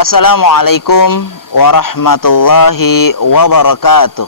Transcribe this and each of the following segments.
Assalamualaikum warahmatullahi wabarakatuh.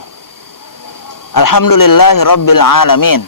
Alhamdulillahi rabbil alamin.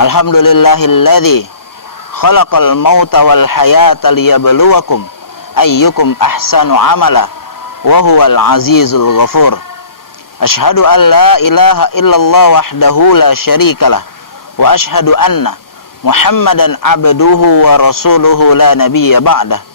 Alhamdulillahilladzi khalaqal mauta wal hayata liyabluwakum ayyukum ahsanu amala wa huwal azizul ghafur. Ashhadu an la ilaha illallah wahdahu la syarikalah wa ashhadu anna Muhammadan abduhu wa rasuluhu la nabiyya ba'dah.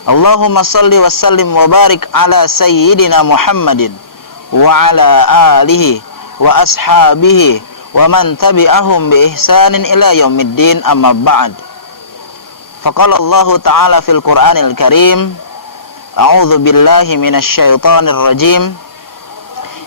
Allahumma salli wa sallim wa barik ala sayyidina Muhammadin wa ala alihi wa ashabihi wa man tabi'ahum bi ihsanin ila yaumiddin, amma ba'd. Faqala Allah ta'ala fil Qur'anil Karim, a'udzu billahi minasy syaithanir rajim.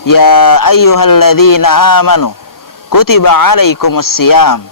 Ya ayyuhalladzina amanu kutiba 'alaikumus syiyam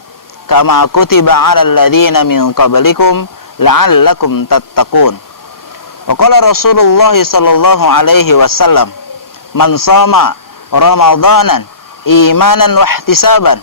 kama kutiba 'alal ladzina min qablikum la'allakum tattaqun. Wa qala Rasulullah sallallahu alaihi wasallam, man shama ramadanan imanan wa ihtisaban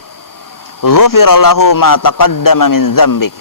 ghufira lahu ma taqaddama min dzambik.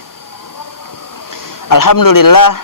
Alhamdulillah,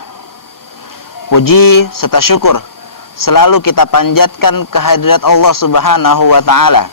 puji serta syukur selalu kita panjatkan kehadirat Allah Subhanahu wa taala.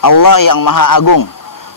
Allah yang Maha Agung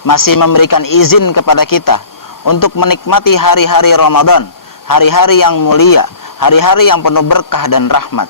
masih memberikan izin kepada kita untuk menikmati hari-hari Ramadan, hari-hari yang mulia, hari-hari yang penuh berkah dan rahmat.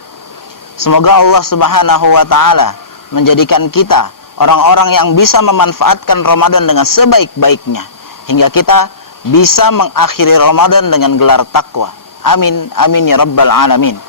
Semoga Allah Subhanahu wa taala menjadikan kita orang-orang yang bisa memanfaatkan Ramadan dengan sebaik-baiknya, hingga kita bisa mengakhiri Ramadan dengan gelar takwa. Amin, amin ya rabbal alamin.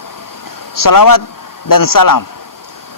Salawat dan salam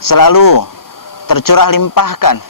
selalu tercurah limpahkan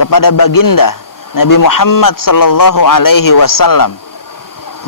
kepada baginda Nabi Muhammad sallallahu alaihi wasallam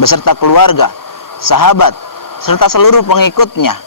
beserta keluarga, sahabat, serta seluruh pengikutnya,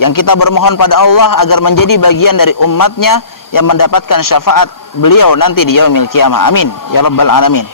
yang kita bermohon pada Allah agar menjadi bagian dari umatnya yang mendapatkan syafaat beliau nanti di yaumil qiyamah. Amin ya rabbal alamin.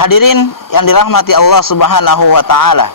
Hadirin yang dirahmati Allah Subhanahu wa taala,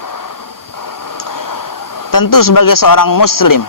tentu sebagai seorang muslim,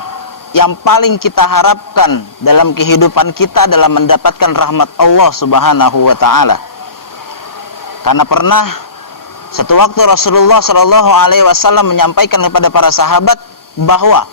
yang paling kita harapkan dalam kehidupan kita dalam mendapatkan rahmat Allah Subhanahu wa taala. Karena pernah satu waktu Rasulullah Shallallahu alaihi wasallam menyampaikan kepada para sahabat bahwa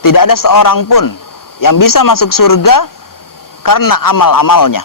tidak ada seorang pun yang bisa masuk surga karena amal-amalnya.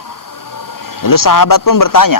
Lalu sahabat pun bertanya,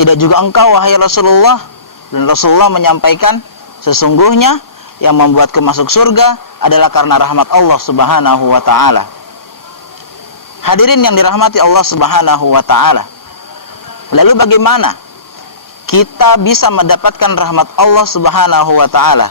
tidak juga engkau wahai Rasulullah? Dan Rasulullah menyampaikan, sesungguhnya yang membuatku masuk surga adalah karena rahmat Allah Subhanahu wa taala. Hadirin yang dirahmati Allah Subhanahu wa taala, lalu bagaimana kita bisa mendapatkan rahmat Allah Subhanahu wa taala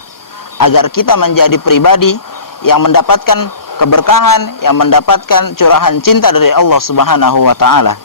agar kita menjadi pribadi yang mendapatkan keberkahan, yang mendapatkan curahan cinta dari Allah Subhanahu wa taala?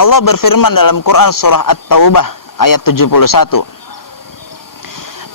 Allah berfirman dalam Quran surah At-Taubah ayat 71.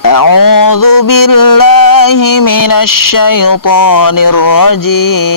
A'udzu billahi minasy syaithanir rajim.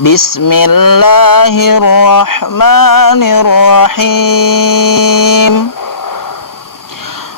Bismillahirrahmanirrahim.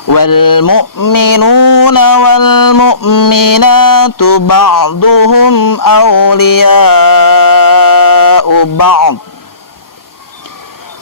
Wal mu'minuna wal mu'minatu ba'duhum awliya'u ba'd.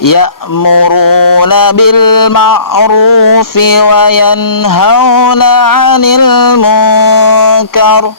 Ya'muruna bil ma'rufi wa yanhauna 'anil munkar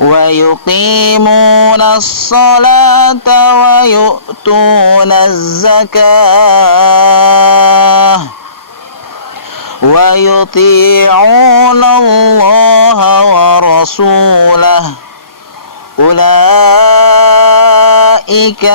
wa yuqimuna as-salata wa yu'tuna az-zakah wa yuti'una Allah wa rasulahu ulaika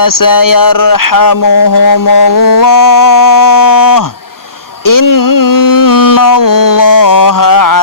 sayarhamuhumullah innallaha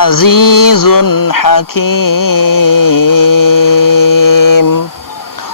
azizun hakim.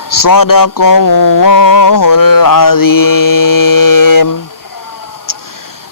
Shadaqallahul azim.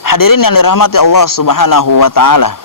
Hadirin yang dirahmati Allah Subhanahu wa taala,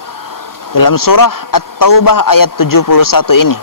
dalam surah At-Taubah ayat 71 ini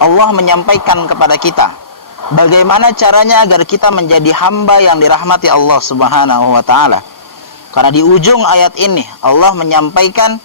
Allah menyampaikan kepada kita bagaimana caranya agar kita menjadi hamba yang dirahmati Allah Subhanahu wa taala. Karena di ujung ayat ini Allah menyampaikan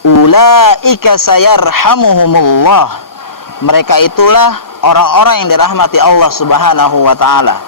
ulaika sayarhamuhumullah. Mereka itulah orang-orang yang dirahmati Allah Subhanahu wa taala.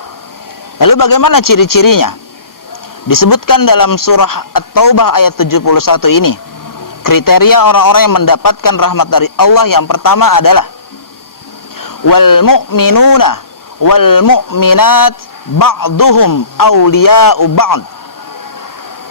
Lalu bagaimana ciri-cirinya? Disebutkan dalam surah At-Taubah ayat 71 ini, Kriteria orang-orang yang mendapatkan rahmat dari Allah yang pertama adalah wal mu'minuna wal mu'minat ba'duhum awliya'u ba'd.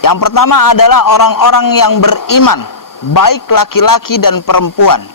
Yang pertama adalah orang-orang yang beriman, baik laki-laki dan perempuan,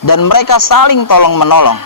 dan mereka saling tolong-menolong.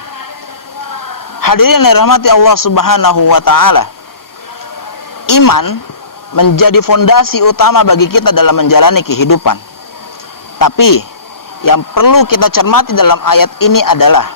Hadirin yang dirahmati Allah Subhanahu wa taala, iman menjadi fondasi utama bagi kita dalam menjalani kehidupan. Tapi yang perlu kita cermati dalam ayat ini adalah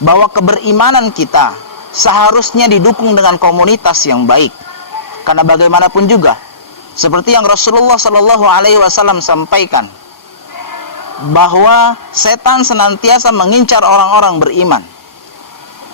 bahwa keberimanan kita seharusnya didukung dengan komunitas yang baik. Karena bagaimanapun juga, seperti yang Rasulullah Shallallahu Alaihi Wasallam sampaikan, bahwa setan senantiasa mengincar orang-orang beriman,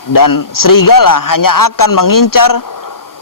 dan serigala hanya akan mengincar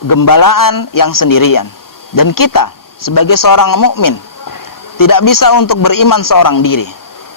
gembalaan yang sendirian. Dan kita sebagai seorang mukmin tidak bisa untuk beriman seorang diri.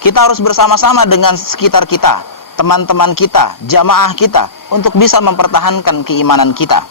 Kita harus bersama-sama dengan sekitar kita, teman-teman kita, jamaah kita, untuk bisa mempertahankan keimanan kita.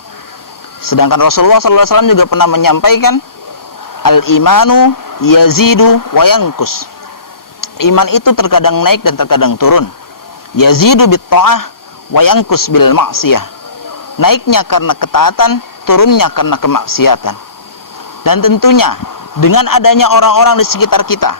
Sedangkan Rasulullah SAW juga pernah menyampaikan, al-imanu yazidu wa yankus. Iman itu terkadang naik dan terkadang turun. Yazidu bit ta'ah wa yankus bil ma'siyah. Naiknya karena ketaatan, turunnya karena kemaksiatan. Dan tentunya dengan adanya orang-orang di sekitar kita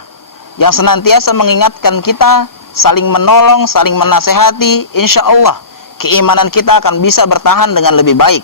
yang senantiasa mengingatkan kita, saling menolong, saling menasehati, insya Allah keimanan kita akan bisa bertahan dengan lebih baik.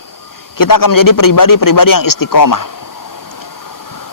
Kita akan menjadi pribadi-pribadi yang istiqomah.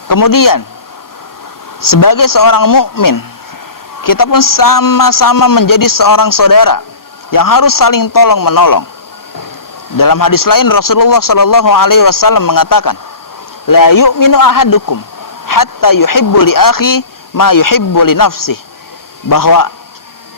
Kemudian, sebagai seorang mukmin, kita pun sama-sama menjadi seorang saudara yang harus saling tolong-menolong. Dalam hadis lain Rasulullah Shallallahu Alaihi Wasallam mengatakan, la yu'minu ahadukum hatta yuhibbu li akhi ma yuhibbu li nafsih. Bahwa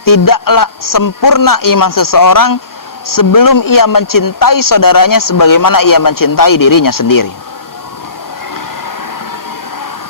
tidaklah sempurna iman seseorang sebelum ia mencintai saudaranya sebagaimana ia mencintai dirinya sendiri.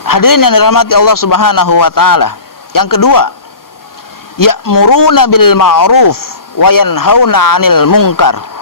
Hadirin yang dirahmati Allah Subhanahu wa taala. Yang kedua, ya'muruna bil ma'ruf wa yanhauna 'anil munkar.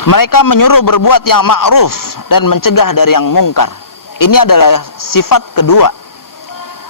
Mereka menyuruh berbuat yang ma'ruf dan mencegah dari yang mungkar. Ini adalah sifat kedua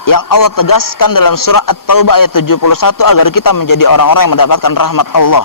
yang Allah tegaskan dalam surah At-Taubah ayat 71 agar kita menjadi orang-orang yang mendapatkan rahmat Allah.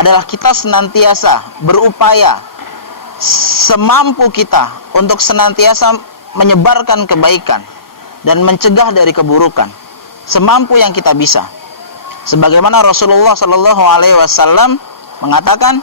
Adalah kita senantiasa berupaya semampu kita untuk senantiasa menyebarkan kebaikan dan mencegah dari keburukan semampu yang kita bisa. Sebagaimana Rasulullah Shallallahu Alaihi Wasallam mengatakan,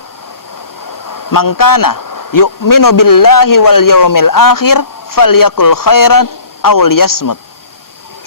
man kana yu'minu billahi wal yawmil akhir falyakul khairan aw liyasmut.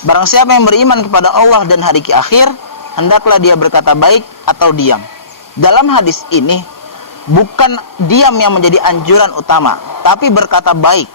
Barang siapa yang beriman kepada Allah dan hari akhir, hendaklah dia berkata baik atau diam. Dalam hadis ini bukan diam yang menjadi anjuran utama, tapi berkata baik.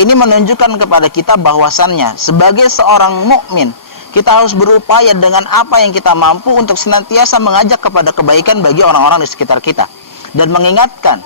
Ini menunjukkan kepada kita bahwasannya sebagai seorang mukmin kita harus berupaya dengan apa yang kita mampu untuk senantiasa mengajak kepada kebaikan bagi orang-orang di sekitar kita, dan mengingatkan,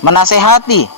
menasehati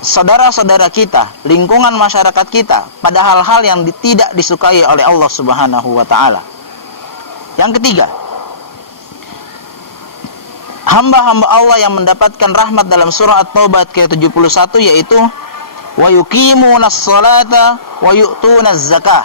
saudara-saudara kita, lingkungan masyarakat kita pada hal-hal yang tidak disukai oleh Allah Subhanahu wa taala. Yang ketiga, hamba-hamba Allah yang mendapatkan rahmat dalam surah At-Taubah ke-71 yaitu wa yuqimunas salata wa yu'tunaz zakah,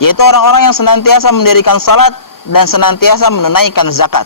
yaitu orang-orang yang senantiasa mendirikan salat dan senantiasa menunaikan zakat.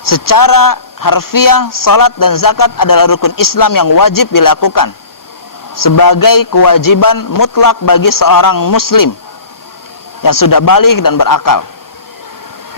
Secara harfiah, salat dan zakat adalah rukun Islam yang wajib dilakukan sebagai kewajiban mutlak bagi seorang muslim yang sudah baligh dan berakal.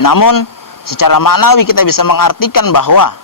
Namun secara maknawi kita bisa mengartikan bahwa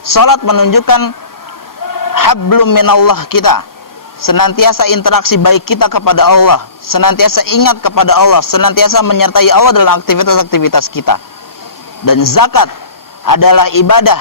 salat menunjukkan hablum minallah kita, senantiasa interaksi baik kita kepada Allah, senantiasa ingat kepada Allah, senantiasa menyertai Allah dalam aktivitas-aktivitas kita. Dan zakat adalah ibadah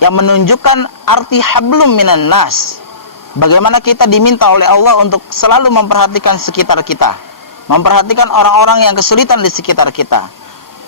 yang menunjukkan arti hablum minan nas. Bagaimana kita diminta oleh Allah untuk selalu memperhatikan sekitar kita, memperhatikan orang-orang yang kesulitan di sekitar kita,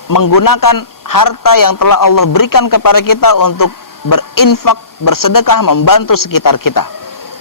menggunakan harta yang telah Allah berikan kepada kita untuk berinfak, bersedekah, membantu sekitar kita.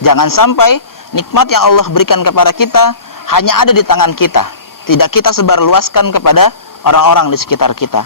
Jangan sampai nikmat yang Allah berikan kepada kita hanya ada di tangan kita, tidak kita sebarluaskan kepada orang-orang di sekitar kita.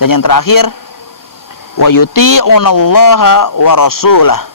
Dan yang terakhir, wa yuti'unallaha wa rasulah,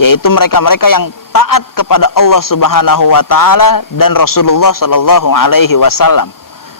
yaitu mereka-mereka yang taat kepada Allah Subhanahu wa taala dan Rasulullah sallallahu alaihi wasallam.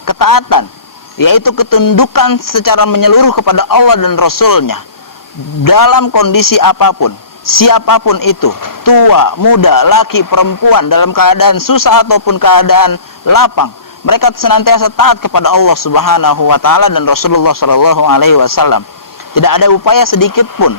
Ketaatan yaitu ketundukan secara menyeluruh kepada Allah dan Rasulnya dalam kondisi apapun, siapapun itu, tua, muda, laki, perempuan, dalam keadaan susah ataupun keadaan lapang, mereka senantiasa taat kepada Allah Subhanahu wa taala dan Rasulullah sallallahu alaihi wasallam. Tidak ada upaya sedikit pun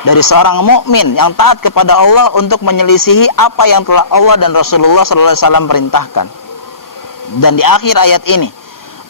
dari seorang mukmin yang taat kepada Allah untuk menyelisihi apa yang telah Allah dan Rasulullah sallallahu alaihi wasallam perintahkan. Dan di akhir ayat ini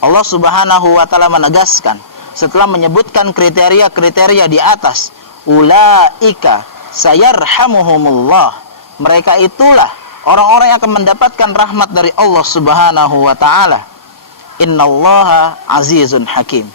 Allah Subhanahu wa taala menegaskan setelah menyebutkan kriteria-kriteria di atas, ulaika sayarhamuhumullah, mereka itulah orang-orang yang akan mendapatkan rahmat dari Allah Subhanahu wa taala. Innallaha azizun hakim,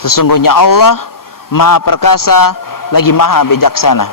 sesungguhnya Allah Maha perkasa lagi maha bijaksana.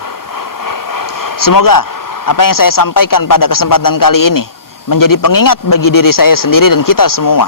Semoga apa yang saya sampaikan pada kesempatan kali ini menjadi pengingat bagi diri saya sendiri dan kita semua.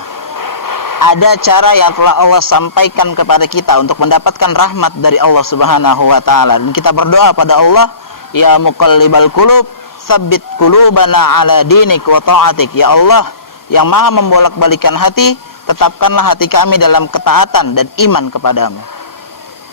Ada cara yang telah Allah sampaikan kepada kita untuk mendapatkan rahmat dari Allah Subhanahu wa taala, dan kita berdoa pada Allah, ya muqallibal qulub, tsabbit qulubana ala dinik wa ta'atik. Ya Allah yang maha membolak-balikan hati, tetapkanlah hati kami dalam ketaatan dan iman kepadamu.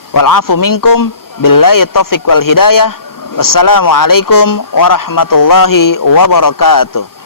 Wal afu minkum billahi taufiq wal hidayah. Wassalamualaikum warahmatullahi wabarakatuh.